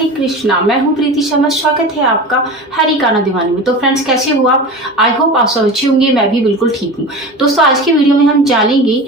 हरे कृष्णा। मैं हूँ प्रीति शर्मा। स्वागत है आपका हरी गाना दीवानी में। तो फ्रेंड्स, कैसे हो आप? आई होप आप सब अच्छे होंगे। मैं भी बिल्कुल ठीक हूँ। दोस्तों, आज की वीडियो में हम जानेंगे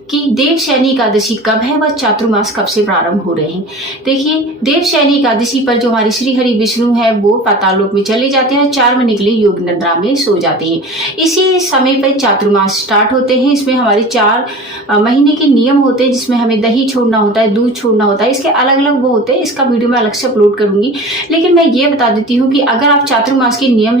कि देवशयनी एकादशी कब है व चातुर्मास कब से प्रारंभ हो रहे हैं। देखिए, देवशयनी एकादशी पर जो हमारे श्री हरि विष्णु है वो पाताल लोक में चले जाते हैं और 4 महीने के लिए योग निद्रा में सो जाते हैं। इसी समय पर चातुर्मास स्टार्ट होते हैं। इसमें हमारे 4 महीने के नियम होते हैं, जिसमें हमें दही छोड़ना होता है, दूध छोड़ना होता है। इसके अलग अलग वो होते हैं। इसका वीडियो मैं अलग से अपलोड करूंगी। लेकिन मैं ये बता देती हूँ कि अगर आप चातुर्मास के नियम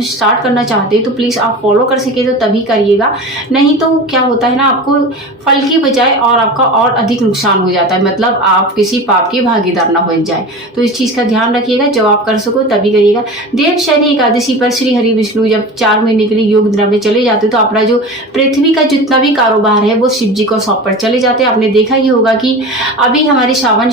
स्टार्ट करना चाहते हैं तो प्लीज आप फॉलो कर सके तो तभी करिएगा। नहीं तो क्या होता है ना, आपको फल की बजाय और आपका और अधिक नुकसान हो जाता है। मतलब आप किसी पाप की भागीदार ना हो जाए। तो इस चीज का ध्यान रखिएगा। जब आप कर सको तभी करिएगा। देवशयनी एकादशी पर श्री हरि विष्णु जब 4 महीने के लिए योग निद्रा में चले जाते तो अपना जो पृथ्वी का जितना भी कारोबार है वो शिव जी को सौंप पर चले जाते हैं। आपने देखा ही होगा कि अभी हमारे सावन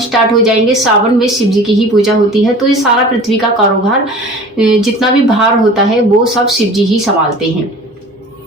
स्टार्ट हो जाएंगे। सावन में शिव जी की ही पूजा होती है। तो ये सारा पृथ्वी का कारोबार, जितना भी भार होता है वो सब शिव जी ही संभालते हैं।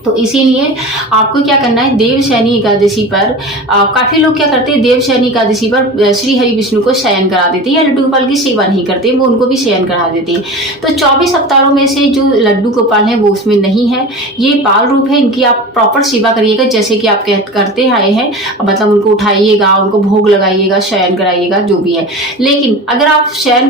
तो इसीलिए आपको क्या करना है, देवशयनी एकादशी पर काफी लोग क्या करते हैं, देवशयनी एकादशी पर श्री हरि विष्णु को शयन करा देते हैं या लड्डू गोपाल की सेवा नहीं करते, वो उनको भी शयन करा देते हैं। तो 24 अवतारों में से जो लड्डू गोपाल है वो उसमें नहीं है। ये बाल रूप है। इनकी आप प्रॉपर सेवा करिएगा जैसे कि आप करते आए हैं। मतलब उनको उठाइएगा, उनको भोग लगाइएगा, शयन कराइएगा, जो भी है। लेकिन अगर आप शयन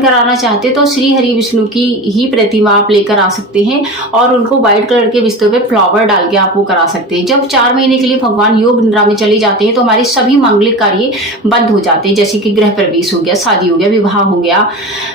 कराना चाहते तो श्री हरि विष्णु की ही प्रतिमा आप लेकर आ सकते हैं और उनको व्हाइट कलर के बिस्तर पे फ्लावर डाल के आप वो करा सकते हैं। जब 4 महीने के लिए भगवान योग निद्रा में चले जाते हैं तो हमारे सभी मांगलिक कार्य बंद हो जाते हैं। जैसे कि गृह प्रवेश हो गया, शादी हो गया, विवाह हो गया,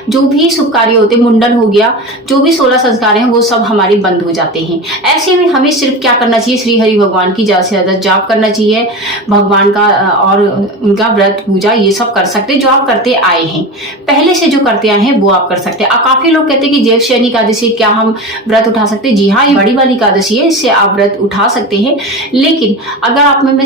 जो भी शुभ कार्य होते हैं, मुंडन हो गया, जो भी 16 संस्कार हैं वो सब हमारे बंद हो जाते हैं। ऐसे में हमें सिर्फ क्या करना चाहिए, श्री हरि भगवान की ज्यादा से ज्यादा जाप करना चाहिए। भगवान का और उनका व्रत पूजा ये सब कर सकते हैं जो आप करते आए हैं। पहले से जो करते आए हैं वो आप कर सकते हैं। काफी लोग कहते हैं कि देवशयनी एकादशी क्या हम व्रत उठा सकते हैं? जी हाँ, ये बड़ी वाली एकादशी है, इससे आप व्रत उठा सकते हैं। लेकिन अगर आप में मैं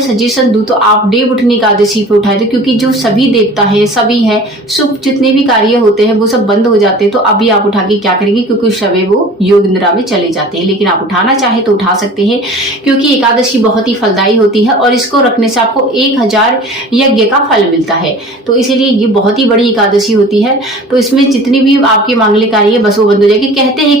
सजेशन दूं तो आप देव उठनी एकादशी पे उठाए थे, क्योंकि जो सभी देवता है, सभी है, शुभ जितने भी कार्य होते हैं वो सब बंद हो जाते हैं। तो अभी आप उठा के क्या करेंगे, क्योंकि उस समय वो योग निद्रा में चले जाते हैं। लेकिन आप उठाना चाहे तो उठा सकते हैं, क्योंकि एकादशी बहुत ही फलदायी होती है और इसको रखने से आपको 1000 यज्ञ का फल मिलता है। तो इसीलिए ये बहुत ही बड़ी एकादशी होती है। तो इसमें जितनी भी आपके मांगलिक कार्य बस वो बंद हो जाएगी। कहते हैं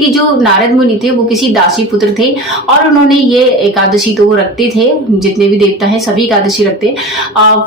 कि जो नारद मुनि थे वो किसी दासी पुत्र थे और उन्होंने ये एकादशी तो वो रखते थे, जितने भी देवता हैं सभी एकादशी रखते,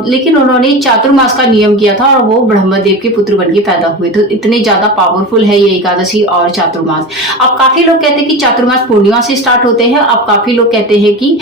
लेकिन उन्होंने चातुर्मास का नियम किया था और वो ब्रह्मदेव के पुत्र बन के पैदा हुए। तो इतने ज्यादा पावरफुल है ये एकादशी और चातुर्मास। अब काफी लोग कहते हैं कि चातुर्मास पूर्णिमा से स्टार्ट होते हैं। अब काफी लोग कहते हैं कि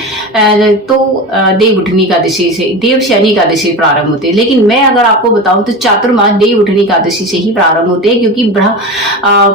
देव उठनी एकादशी से, देवशयनी एकादशी प्रारंभ होते हैं। लेकिन मैं अगर आपको बताऊं तो चातुर्मास देव उठनी एकादशी से ही प्रारंभ होते हैं, क्योंकि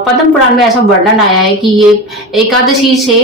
पद्म पुराण में ऐसा वर्णन आया है कि ये एकादशी से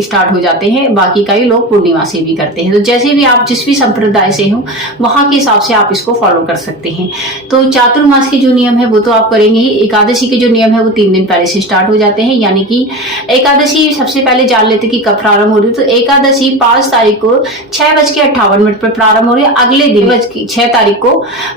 स्टार्ट हो जाते हैं। बाकी कई लोग पूर्णिमा से भी करते हैं। तो जैसे भी आप जिस भी संप्रदाय से हो वहां के हिसाब से आप इसको फॉलो कर सकते हैं। तो चातुर्मास के जो नियम है वो तो आप करेंगे ही। एकादशी के जो नियम है वो 3 दिन पहले से स्टार्ट हो जाते हैं। यानी कि एकादशी सबसे पहले जान लेते कि कब प्रारंभ हो रही है। तो एकादशी 5 तारीख को 6:58 पर प्रारंभ हो रही है। अगले दिन 6 तारीख को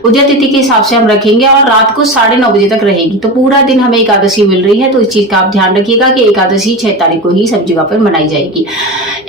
उदय तिथि के हिसाब से हम रखेंगे और रात को 9:30 बजे तक रहेगी। तो पूरा दिन हमें एकादशी मिल रही है। तो इस चीज का आप ध्यान रखिएगा कि एकादशी 6 तारीख को ही सब जगह पर मनाई जाएगी।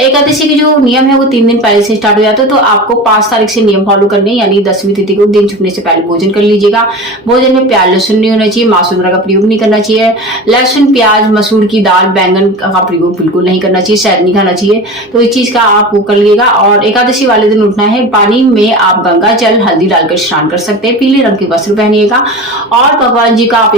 एकादशी के जो नियम है वो 3 दिन पहले से स्टार्ट हो जाता है। तो आपको 5 तारीख से नियम फॉलो करने, यानी 10वीं तिथि को दिन छुपने से पहले भोजन कर लीजिएगा। भोजन में प्याज लहसुन नहीं होना चाहिए, मांस वगैरह का प्रयोग नहीं करना चाहिए। लहसुन, प्याज, मसूर की दाल, बैंगन का प्रयोग बिल्कुल नहीं करना चाहिए। शहद नहीं खाना चाहिए। तो इस चीज का आप वो कर लीजिएगा। और एकादशी वाले दिन उठना है। पानी में आप गंगा जल हल्दी डालकर स्नान कर सकते हैं। पीले रंग के वस्त्र पहनिएगा और भगवान जी का आप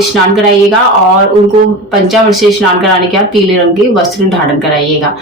स्नान कराइएगा और उनको पंचामृत से स्नान कराने के बाद पीले रंग के वस्त्र धारण कराइएगा।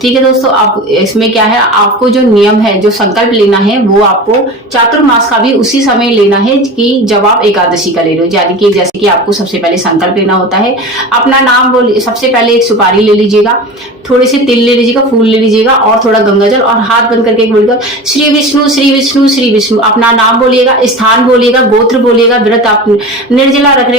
ठीक है दोस्तों, आप इसमें क्या है, आपको जो नियम है, जो संकल्प लेना है वो आपको चातुर्मास का भी उसी समय लेना है कि जब आप एकादशी का ले रहे हो। यानी कि जैसे कि आपको सबसे पहले संकल्प लेना होता है, अपना नाम बोल, सबसे पहले एक सुपारी ले लीजिएगा, थोड़े से तिल ले लीजिएगा, फूल ले लीजिएगा और थोड़ा गंगाजल, और हाथ बंद करके बोलिएगा श्री विष्णु श्री विष्णु श्री विष्णु। अपना नाम बोलिएगा, स्थान बोलिएगा, गोत्र बोलिएगा, व्रत आप निर्जला रख रहे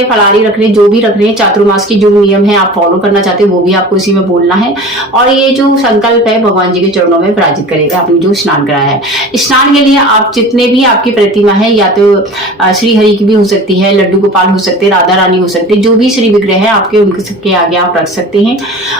हैं, फलारी रख रहे हैं, जो भी रख रहे हैं, चातुर्मास के जो नियम है आप फॉलो करना चाहते हैं वो भी आपको इसी में बोलना है। और ये जो संकल्प संकल्प है भगवान जी के चरणों में पराजित करेगा आपने जो स्नान कराया है। स्नान के लिए आप जितने भी आपकी प्रतिमा है, या तो श्री हरि की भी हो सकती है, लड्डू गोपाल हो सकते हैं, राधा रानी हो सकते हैं, जो भी श्री विग्रह है आपके उनके आगे आप रख सकते हैं।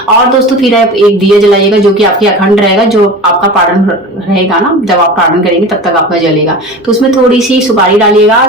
और दोस्तों फिर आप एक दिया जलाइएगा जो कि आपके अखंड रहेगा, जो आपका पारण रहेगा ना, जब आप पारण करेंगे तब तक आपका जलेगा। तो उसमें थोड़ी सी सुपारी डालिएगा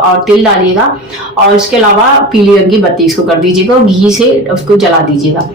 और तिल डालिएगा, और इसके अलावा पीली रंग की बत्ती इसको कर दीजिएगा और घी से उसको जला दीजिएगा।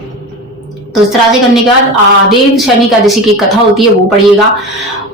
तो इस तरह से करने के बाद देव शनि एकादशी की कथा होती है वो पढ़िएगा,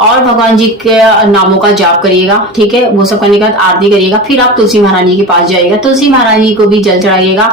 और भगवान जी के नामों का जाप करिएगा, ठीक है। वो सब करने के बाद आरती करिएगा। फिर आप तुलसी महारानी के पास जाइएगा, तुलसी महारानी को भी जल चढ़ाइएगा,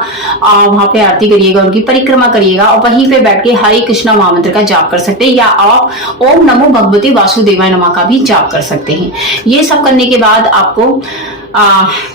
और वहां पे आरती करिएगा, उनकी परिक्रमा करिएगा, और वहीं पे बैठ के हरे कृष्णा महामंत्र का जाप कर सकते हैं, या आप ओम नमो भगवती वासुदेवाय नमः का भी जाप कर सकते हैं। ये सब करने के बाद आपको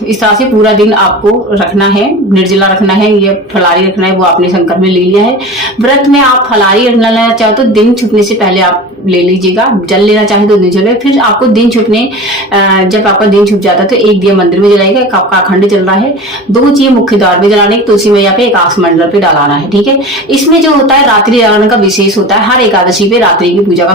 इस तरह से पूरा दिन आपको रखना है, निर्जला रखना है, ये फलारी रखना है, वो आपने संकल्प में ले लिया है। व्रत में आप फलारी रखना चाहो तो दिन छुपने से पहले आप ले लीजिएगा, जल लेना चाहे तो दिन छुपे। फिर आपको दिन छुपने जब आपका दिन छुप जाता है तो एक दिया मंदिर में जलाएगा, एक आपका अखंड जल रहा है, 2 चीजें मुख्य द्वार में जलाने, तुलसी मैया पे, एक आसमंडल पे डालाना है, ठीक है। इसमें जो होता है रात्रि जागरण का विशेष होता है, हर एकादशी पे रात्रि की पूजा का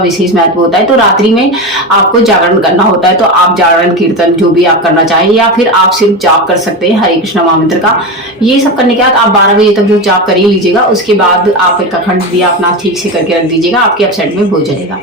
विशेष महत्व होता है। तो रात्रि में आपको जागरण करना होता है, तो आप जागरण कीर्तन जो भी आप करना चाहें, या फिर आप सिर्फ जाप कर सकते हैं हरे कृष्ण महामंत्र का। ये सब करने के बाद आप 12 बजे तक जो जाप कर ही लीजिएगा, उसके बाद आप एक अखंड दिया अपना ठीक से करके रख दीजिएगा, आपके अपसेट में हो जाएगा।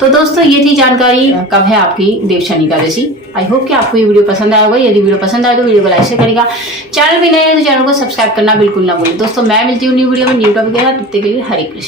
तो दोस्तों ये थी जानकारी कब है आपकी देव शनि एकादशी। आई होप कि आपको ये वीडियो पसंद आया होगा। यदि वीडियो पसंद आए तो वीडियो को लाइक शेयर करेगा, चैनल भी नए है तो चैनल को सब्सक्राइब करना बिल्कुल ना भूलें। दोस्तों मैं मिलती हूँ न्यू वीडियो में न्यू टॉपिक के साथ, तब तक के लिए हरे कृष्ण।